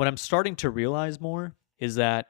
what I'm starting to realize more is that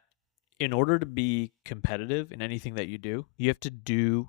in order to be competitive in anything that you do, you have to do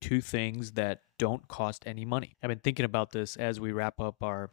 two things that don't cost any money. I've been thinking about this as we wrap up our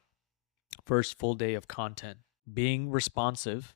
first full day of content. Being responsive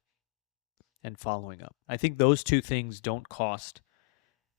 and following up. I think those two things don't cost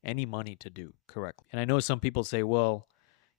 any money to do correctly. And I know some people say, well,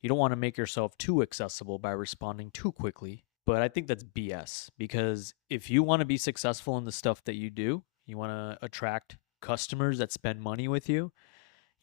you don't want to make yourself too accessible by responding too quickly. But I think that's BS, because if you want to be successful in the stuff that you do, you want to attract customers that spend money with you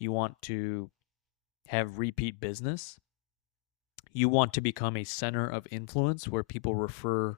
want to have repeat business, you want to become a center of influence where people refer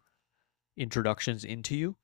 introductions into you,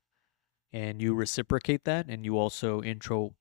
and you reciprocate that, and you also intro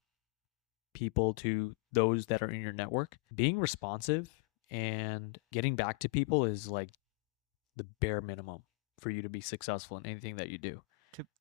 people to those that are in your network. Being responsive and getting back to people is like the bare minimum for you to be successful in anything that you do.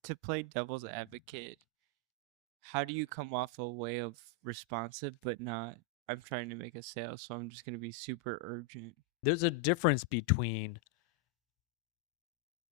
To play devil's advocate, how do you come off a way of responsive but not, I'm trying to make a sale, so I'm just going to be super urgent? There's a difference between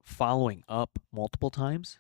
following up multiple times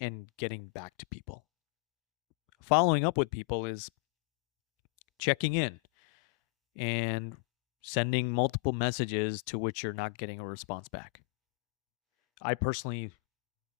and getting back to people. Following up with people is checking in and sending multiple messages to which you're not getting a response back. I personally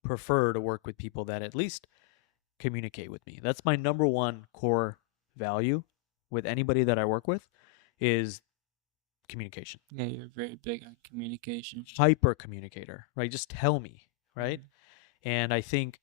prefer to work with people that at least communicate with me. That's my number one core value with anybody that I work with is communication. Yeah, you're very big on communication. Hyper communicator, right? Just tell me, right? And I think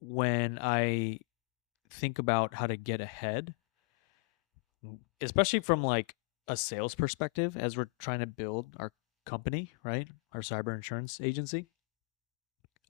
when I think about how to get ahead, especially from like a sales perspective, as we're trying to build our company, right? Our cyber insurance agency,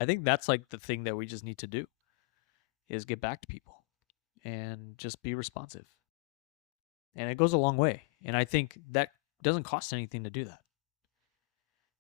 I think that's like the thing that we just need to do is get back to people and just be responsive. And it goes a long way. And I think that doesn't cost anything to do that.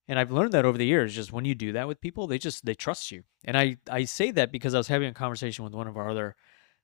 And I've learned that over the years, just when you do that with people, they trust you. And I say that because I was having a conversation with one of our other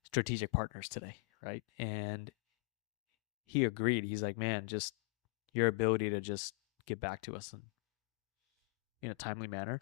strategic partners today, right? And he agreed. He's like, man, just your ability to just get back to us in a timely manner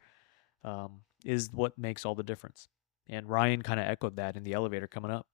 is what makes all the difference. And Ryan kind of echoed that in the elevator coming up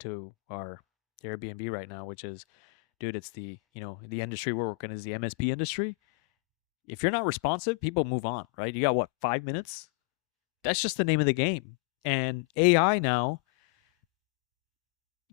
to our Airbnb right now, which is, dude, it's the industry we're working in is the MSP industry. If you're not responsive, people move on, right? You got what, 5 minutes? That's just the name of the game. And AI now,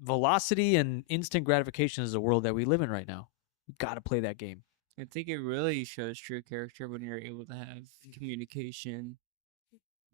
velocity and instant gratification is the world that we live in right now. You got to play that game. I think it really shows true character when you're able to have communication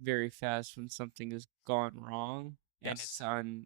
very fast when something has gone wrong and it's on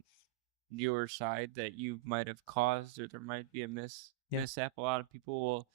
your side that you might have caused, or there might be a mishap. A lot of people will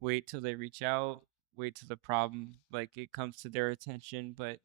wait till they reach out, wait till the problem like it comes to their attention. But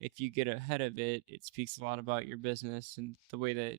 if you get ahead of it, it speaks a lot about your business and the way that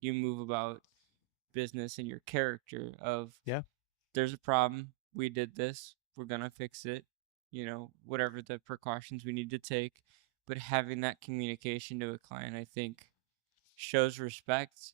you move about business and your character of there's a problem, we did this, we're gonna fix it, whatever the precautions we need to take. But having that communication to a client, I think, shows respect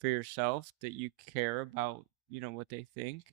for yourself, that you care about what they think,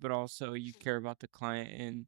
but also you care about the client and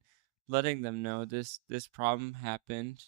letting them know this problem happened,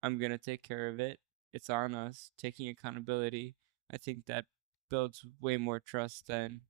I'm gonna take care of it, it's on us, taking accountability. I think that builds way more trust than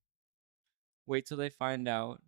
wait till they find out,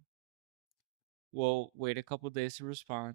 we'll wait a couple days to respond.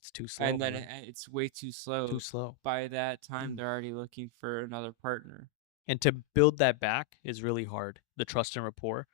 It's too slow. And then it's way too slow. Too slow. By that time, they're already looking for another partner. And to build that back is really hard, the trust and rapport,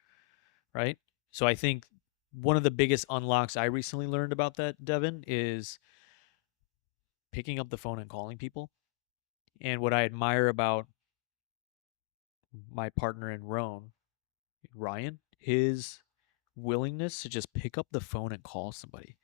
right? So I think one of the biggest unlocks I recently learned about that, Devin, is picking up the phone and calling people. And what I admire about my partner in Ryan, his willingness to just pick up the phone and call somebody.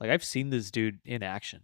Like, I've seen this dude in action.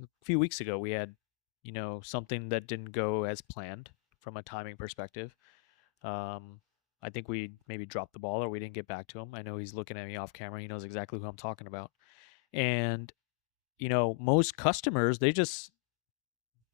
A few weeks ago, we had, something that didn't go as planned from a timing perspective. I think we maybe dropped the ball or we didn't get back to him. I know he's looking at me off camera. He knows exactly who I'm talking about. And, most customers,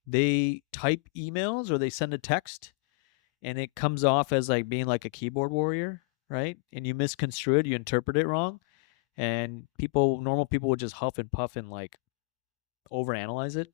they type emails or they send a text and it comes off as like being like a keyboard warrior, right? And you misconstrue it, you interpret it wrong. And normal people would just huff and puff and like overanalyze it.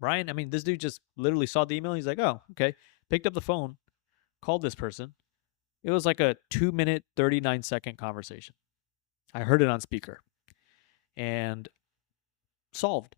Brian, I mean, this dude just literally saw the email. He's like, oh, okay. Picked up the phone, called this person. It was like a 2 minute, 39-second conversation. I heard it on speaker and solved.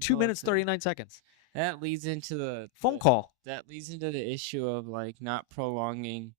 2 minutes, 39 seconds. That leads into phone call. That leads into the issue of like not prolonging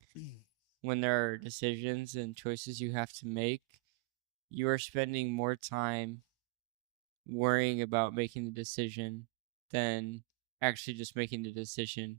when there are decisions and choices you have to make. You are spending more time worrying about making the decision than actually just making the decision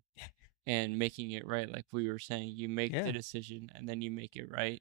and making it right. Like we were saying, you make the decision and then you make it right.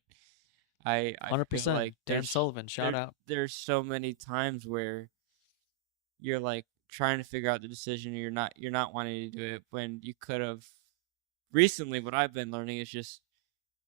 I 100%. feel like Dan Sullivan, shout out. There's so many times where you're like trying to figure out the decision, or you're not wanting to do it when you could have. Recently, what I've been learning is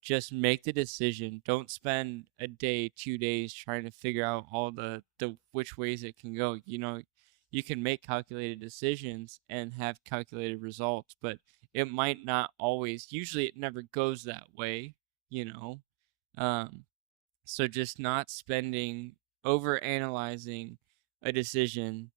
just make the decision. Don't spend a day, 2 days trying to figure out all the which ways it can go. You know, you can make calculated decisions and have calculated results, but it might not always. Usually, it never goes that way. You know, so just not spending over analyzing a decision,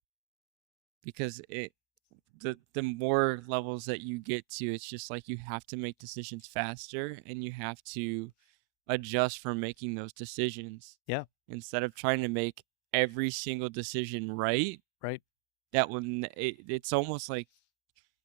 because the more levels that you get to, it's just like you have to make decisions faster and you have to adjust for making those decisions. Yeah. Instead of trying to make every single decision right. Right. That one, it's almost like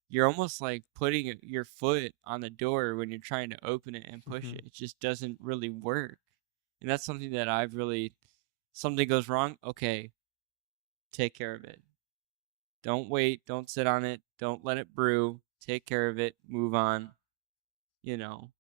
you're almost like putting your foot on the door when you're trying to open it and push it. It just doesn't really work. And that's something that I've really, something goes wrong, okay, take care of it. Don't wait. Don't sit on it. Don't let it brew. Take care of it. Move on. You know,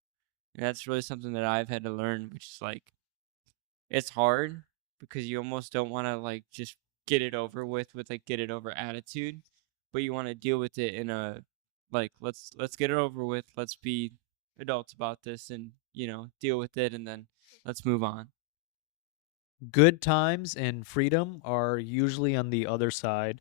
and that's really something that I've had to learn, which is like, it's hard because you almost don't want to like just get it over with like get it over attitude, but you want to deal with it in a like let's get it over with. Let's be adults about this and deal with it, and then let's move on. Good times and freedom are usually on the other side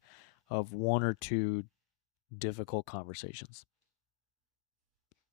of one or two difficult conversations.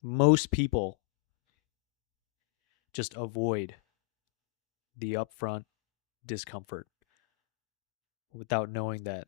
Most people just avoid the upfront discomfort without knowing that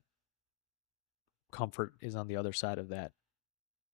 comfort is on the other side of that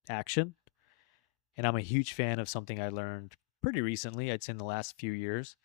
action. And I'm a huge fan of something I learned pretty recently, I'd say in the last few years,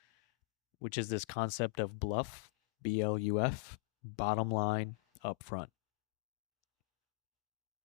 which is this concept of BLUF, BLUF, bottom line upfront.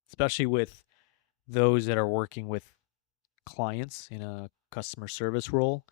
Especially with those that are working with clients in a customer service role,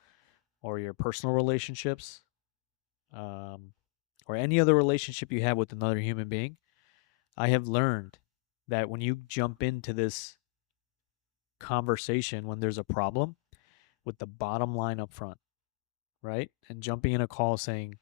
or your personal relationships, or any other relationship you have with another human being. I have learned that when you jump into this conversation when there's a problem, with the bottom line up front, right? And jumping in a call saying,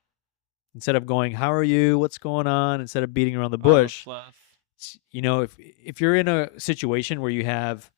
instead of going, how are you? What's going on? Instead of beating around the bush, if you're in a situation where you have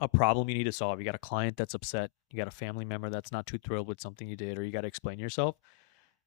a problem you need to solve, you got a client that's upset, you got a family member that's not too thrilled with something you did, or you got to explain yourself,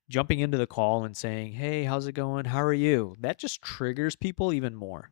jumping into the call and saying, hey, how's it going? How are you? That just triggers people even more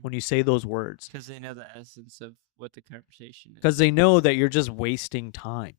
when you say those words. Because they know the essence of what the conversation is. Because they know that you're just wasting time.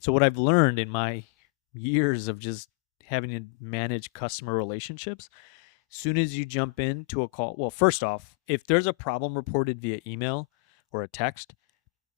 So what I've learned in my years of just having to manage customer relationships, as soon as you jump into a call, well, first off, if there's a problem reported via email or a text,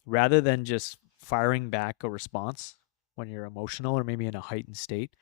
rather than just firing back a response when you're emotional or maybe in a heightened state,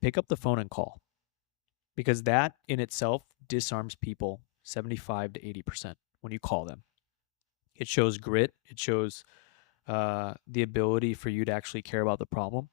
pick up the phone and call. Because that in itself disarms people 75 to 80% when you call them. It shows grit. It shows the ability for you to actually care about the problem,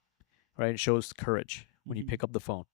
right? It shows courage when you pick up the phone.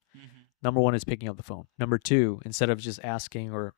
Number one is picking up the phone. Number two, instead of just asking or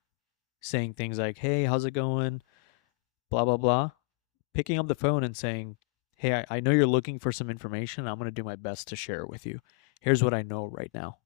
saying things like, hey, how's it going? Blah, blah, blah. Picking up the phone and saying, hey, I know you're looking for some information. I'm going to do my best to share it with you. Here's what I know right now.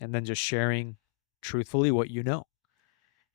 And then just sharing truthfully what you know.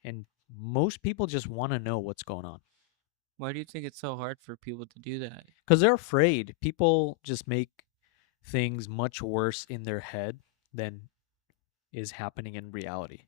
And most people just want to know what's going on. Why do you think it's so hard for people to do that? Because they're afraid. People just make things much worse in their head than is happening in reality.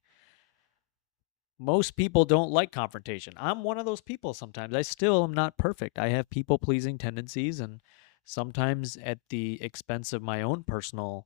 Most people don't like confrontation. I'm one of those people sometimes. I still am not perfect. I have people-pleasing tendencies, and sometimes at the expense of my own personal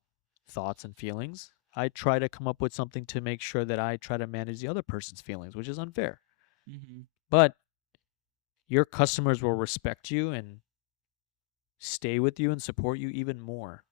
thoughts and feelings, I try to come up with something to make sure that I try to manage the other person's feelings, which is unfair. Mm-hmm. But your customers will respect you and stay with you and support you even more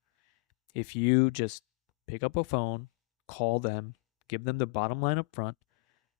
if you just pick up a phone, call them, give them the bottom line up front,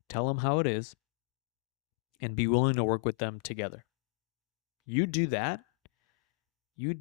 tell them how it is, and be willing to work with them together. You do that, you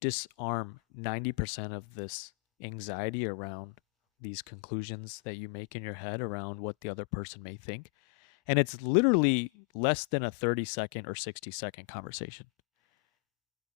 disarm 90% of this anxiety around these conclusions that you make in your head around what the other person may think. And it's literally less than a 30-second or 60-second conversation.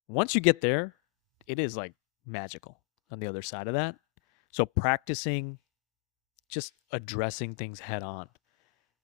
Once you get there, it is like magical on the other side of that. So practicing just addressing things head on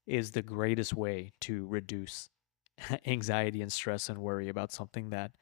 is the greatest way to reduce anxiety and stress and worry about something that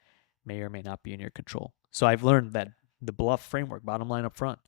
may or may not be in your control. So I've learned that the bluff framework, bottom line up front,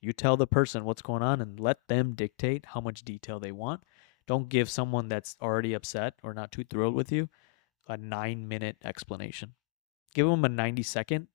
you tell the person what's going on and let them dictate how much detail they want. Don't give someone that's already upset or not too thrilled with you a 9-minute explanation. Give them a 90-second.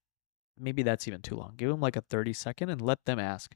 Maybe that's even too long. Give them like a 30-second and let them ask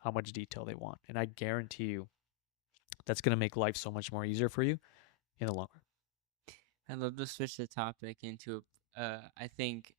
how much detail they want. And I guarantee you that's going to make life so much more easier for you in the long run. I'd love to switch the topic into, I think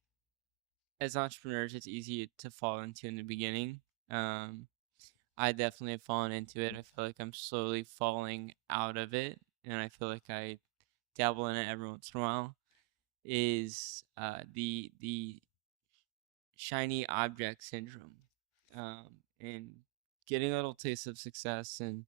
as entrepreneurs, it's easy to fall into in the beginning. Um, I definitely have fallen into it. I feel like I'm slowly falling out of it, and I feel like I dabble in it every once in a while. Is the shiny object syndrome, and getting a little taste of success and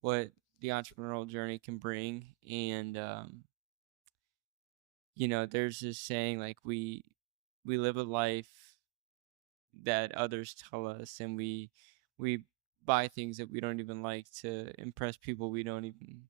what the entrepreneurial journey can bring. And there's this saying like we live a life that others tell us, and we buy things that we don't even like to impress people we don't even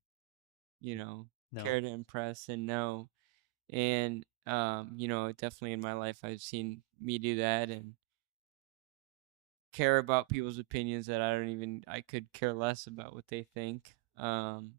you know No. care to impress and know. And definitely in my life I've seen me do that and care about people's opinions that I could care less about what they think. And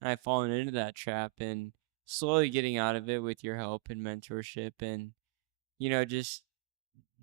I've fallen into that trap, and slowly getting out of it with your help and mentorship. And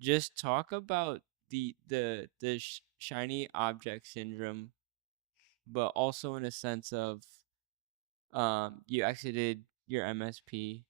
just talk about the shiny object syndrome, but also in a sense of you exited your MSP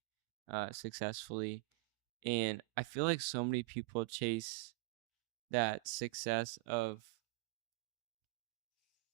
successfully, and I feel like so many people chase that success of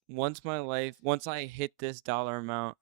once I hit this dollar amount,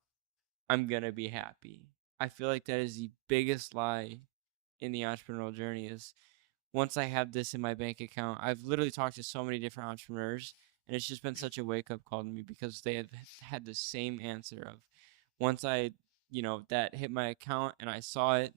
I'm gonna be happy. I feel like that is the biggest lie in the entrepreneurial journey is once I have this in my bank account. I've literally talked to so many different entrepreneurs, and it's just been such a wake up call to me because they have had the same answer of once that hit my account and I saw it,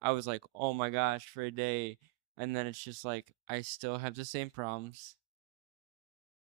I was like, oh my gosh, for a day. And then it's just like, I still have the same problems.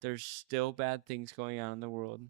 There's still bad things going on in the world.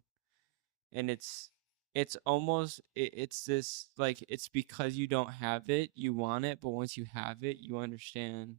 And it's this like it's because you don't have it, you want it, but once you have it, you understand.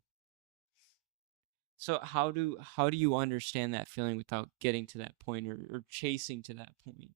So how do you understand that feeling without getting to that point or chasing to that point?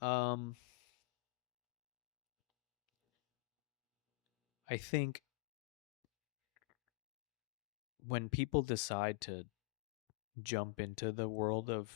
Um, I think when people decide to jump into the world of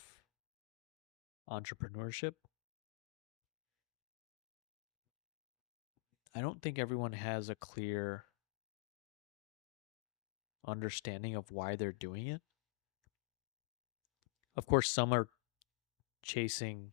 entrepreneurship, I don't think everyone has a clear understanding of why they're doing it. Of course, some are chasing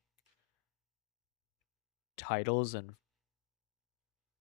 titles and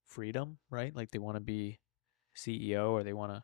freedom, right? Like they want to be CEO or they want to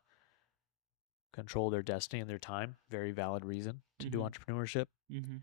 control their destiny and their time. Very valid reason to do Mhm. entrepreneurship. Mhm.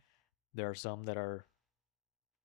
There are some that are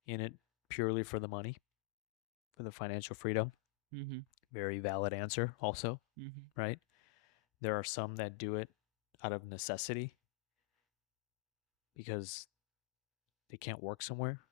in it purely for the money, for the financial freedom. Mhm. Very valid answer, also, Mhm. right? There are some that do it out of necessity because they can't work somewhere.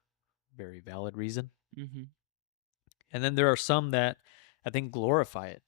Very valid reason. Mhm. And then there are some that I think glorify it,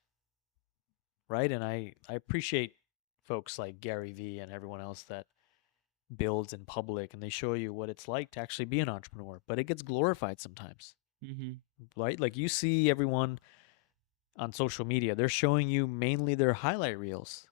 right? And I appreciate folks like Gary Vee and everyone else that builds in public and they show you what it's like to actually be an entrepreneur, but it gets glorified sometimes, Mhm. right? Like you see everyone on social media, they're showing you mainly their highlight reels.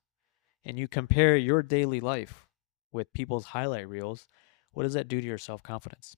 and you compare your daily life with people's highlight reels, what does that do to your self confidence?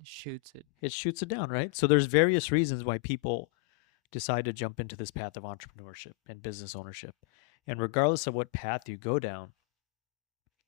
It shoots it. It shoots it down, right? So there's various reasons why people decide to jump into this path of entrepreneurship and business ownership. And regardless of what path you go down,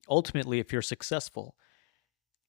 ultimately, if you're successful,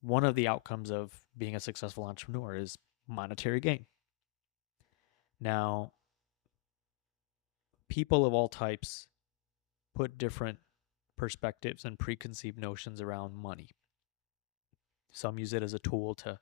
one of the outcomes of being a successful entrepreneur is monetary gain. Now, people of all types put different perspectives and preconceived notions around money. Some use it as a tool to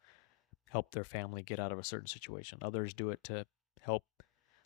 help their family get out of a certain situation. Others do it to help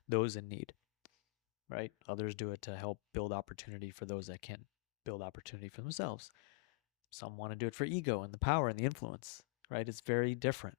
those in need, right? Others do it to help build opportunity for those that can build opportunity for themselves. Some want to do it for ego and the power and the influence, right? It's very different.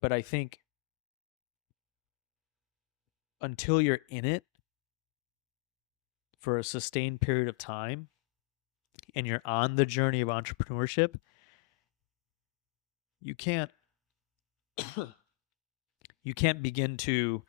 But I think until you're in it for a sustained period of time and you're on the journey of entrepreneurship, you can't you can't begin to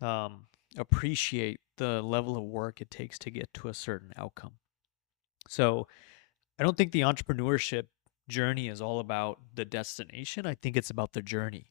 um, appreciate the level of work it takes to get to a certain outcome. So I don't think the entrepreneurship journey is all about the destination. I think it's about the journey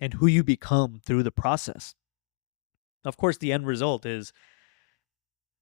and who you become through the process. Of course, the end result is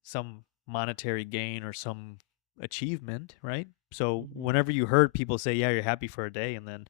some monetary gain or some achievement, right? So whenever you heard people say, yeah, you're happy for a day, and then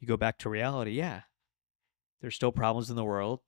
you go back to reality, yeah, there's still problems in the world.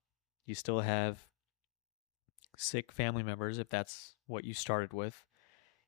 You still have sick family members if that's what you started with.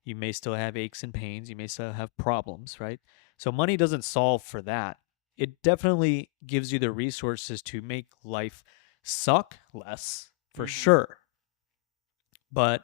You may still have aches and pains. You may still have problems, right? So money doesn't solve for that. It definitely gives you the resources to make life suck less, for sure. But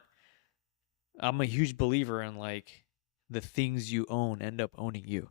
I'm a huge believer in like the things you own end up owning you,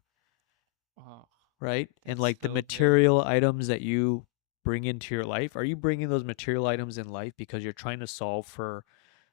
Oh, right? And that's like the so good. material items that you bring into your life, are you bringing those material items in life because you're trying to solve for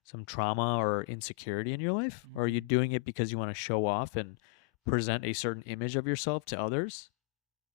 some trauma or insecurity in your life? Or are you doing it because you want to show off and present a certain image of yourself to others,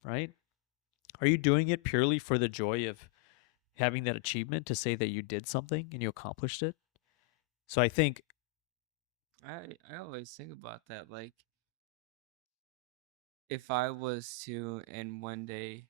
right? Are you doing it purely for the joy of having that achievement to say that you did something and you accomplished it? So I think, I always think about that. Like, if I was to, and one day,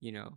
you know,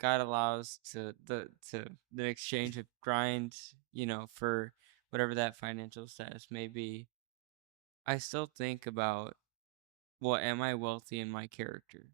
God allows to the exchange of grind, for whatever that financial status may be, I still think about, well, am I wealthy in my character?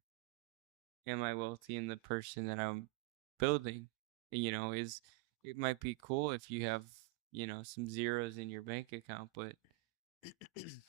Am I wealthy in the person that I'm building? Is it might be cool if you have, some zeros in your bank account, but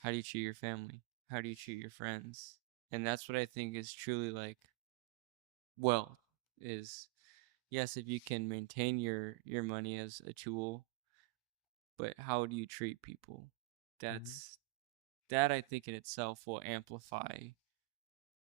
how do you treat your family? How do you treat your friends? And that's what I think is truly like wealth is, yes, if you can maintain your money as a tool, but how do you treat people? mhm, That's that I think in itself will amplify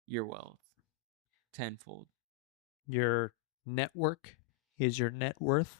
your wealth tenfold. your network is your net worth.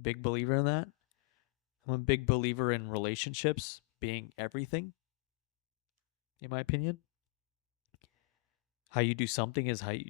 Big believer in that. I'm a big believer in relationships being everything, in my opinion. How you do something is how you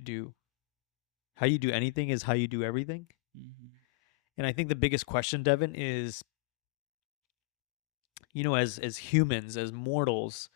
do anything is how you do everything. Mm-hmm. And I think the biggest question, Devin, is, as humans, as mortals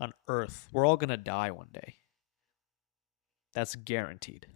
on Earth, we're all gonna die one day. That's guaranteed.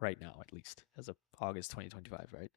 Right now, at least, as of August 2025, right?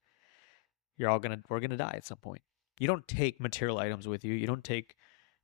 We're gonna die at some point. You don't take material items with you. You don't take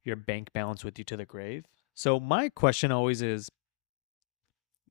your bank balance with you to the grave. So my question always is,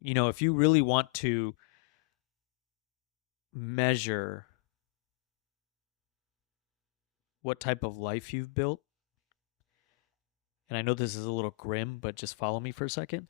if you really want to measure what type of life you've built, and I know this is a little grim, but just follow me for a second.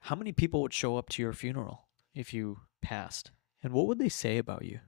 How many people would show up to your funeral if you passed? And what would they say about you?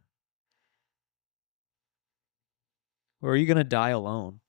Or are you going to die alone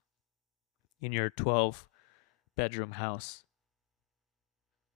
in your 12-bedroom house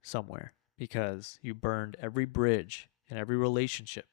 somewhere because you burned every bridge and every relationship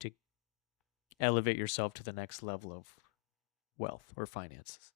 to elevate yourself to the next level of wealth or finances?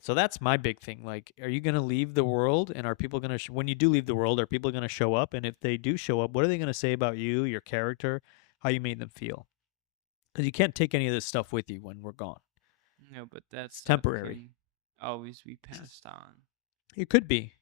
So that's my big thing. Like, are you going to leave the world? And are people going to, when you do leave the world, are people going to show up? And if they do show up, what are they going to say about you, your character, how you made them feel? because you can't take any of this stuff with you when we're gone. No, but that It's stuff temporary. can always be passed on. It could be.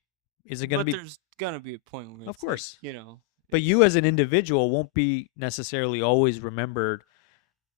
Is it going to But be? there's gonna be a point where Of it's like, course. you know, But you it's as an individual won't be necessarily always remembered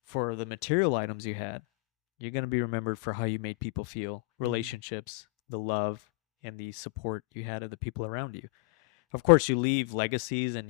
for the material items you had. You're going to be remembered for how you made people feel, mhm, relationships, the love, and the support you had of the people around you. Of course, you leave legacies, and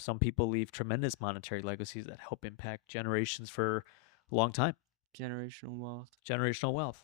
some people leave tremendous monetary legacies that help impact generations for a long time, generational wealth. generational wealth.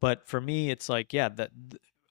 But for me, it's like, yeah,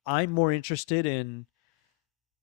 I'm more interested in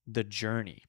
the journey.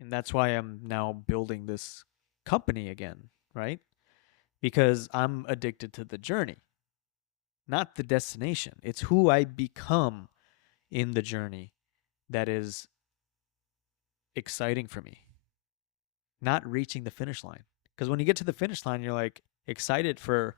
And that's why I'm now building this company again, right? Because I'm addicted to the journey, not the destination. It's who I become in the journey that is exciting for me, not reaching the finish line. Because when you get to the finish line, you're like excited for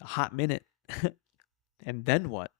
a hot minute. And then what?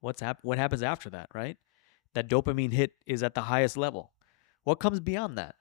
What happens after that, right? That dopamine hit is at the highest level. What comes beyond that?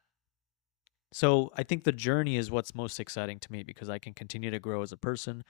So I think the journey is what's most exciting to me because I can continue to grow as a person.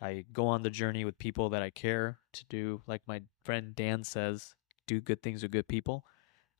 I go on the journey with people that I care to do, like my friend Dan says, do good things with good people.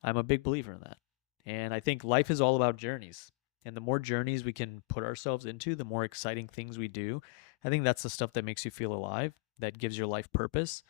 I'm a big believer in that. And I think life is all about journeys. And the more journeys we can put ourselves into, the more exciting things we do. I think that's the stuff that makes you feel alive, that gives your life purpose.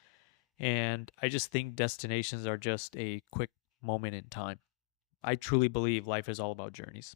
And I just think destinations are just a quick moment in time. I truly believe life is all about journeys.